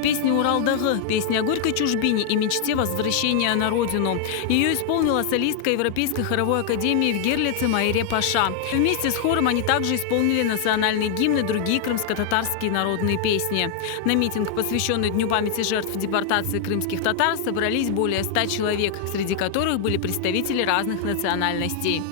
песни «Урал-Дагы», песня о горькой чужбине и мечте возвращения на родину. Ее исполнила солистка Европейской хоровой академии в Герлице Майре Паша. Вместе с хором они также исполнили национальные гимны и другие крымско-татарские народные песни. На митинг, посвященный Дню памяти жертв депортации крымских татар, собрались более 100 человек, среди которых были представители разных национальностей.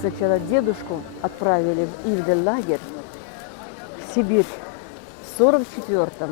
Сначала дедушку отправили в Ивдель-лагерь, в Сибирь. В 1944-м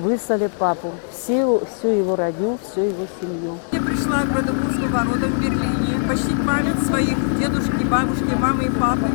выслали папу, всю его родню, всю его семью. Я пришла к Бродобурскому воротам в Берлине почтить память своих дедушки, бабушки, мамы и папы,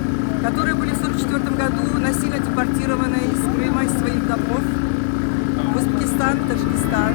которые были в 1944 году насильно депортированы из Крыма, из своих домов в Узбекистан, Таджикистан.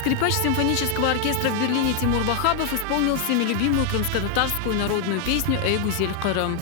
Скрипач симфонического оркестра в Берлине Тимур Вахабов исполнил всеми любимую крымско-татарскую народную песню «Эй, Гузель Кырым».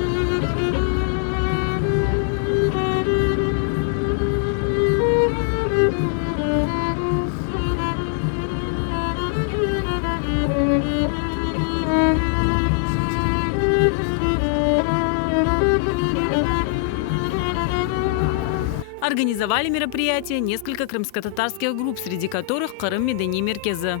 Организовали мероприятие несколько крымско-татарских групп, среди которых Кырым Медени Меркезы.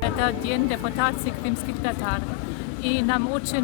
Это день депортации крымских татар. И нам очень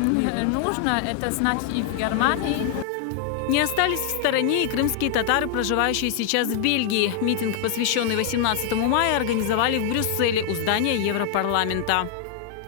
нужно это знать и в Германии. Не остались в стороне и крымские татары, проживающие сейчас в Бельгии. Митинг, посвященный 18 мая, организовали в Брюсселе у здания Европарламента.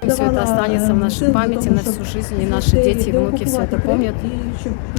Все это останется в нашей памяти на всю жизнь, и наши дети и внуки все это помнят.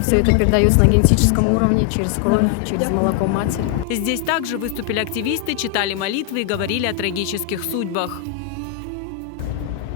Все это передается на генетическом уровне, через кровь, через молоко матери. Здесь также выступили активисты, читали молитвы и говорили о трагических судьбах.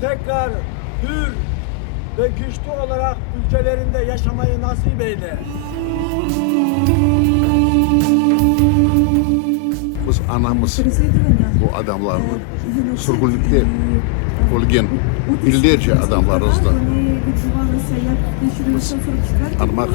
Tekrar hür ve güçlü olarak ülkelerinde yaşamayı nasip eyle. Biz anamız bu adamlarını sürgünlükte olgen binlerce adamlarızdı. Biz anmak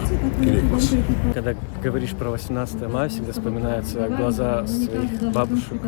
gerekmez. Когда говоришь про 18 мая, всегда вспоминаются глаза своих бабушек,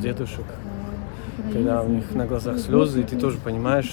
дедушек, когда у них на глазах слезы, и ты тоже понимаешь,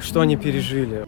что они пережили.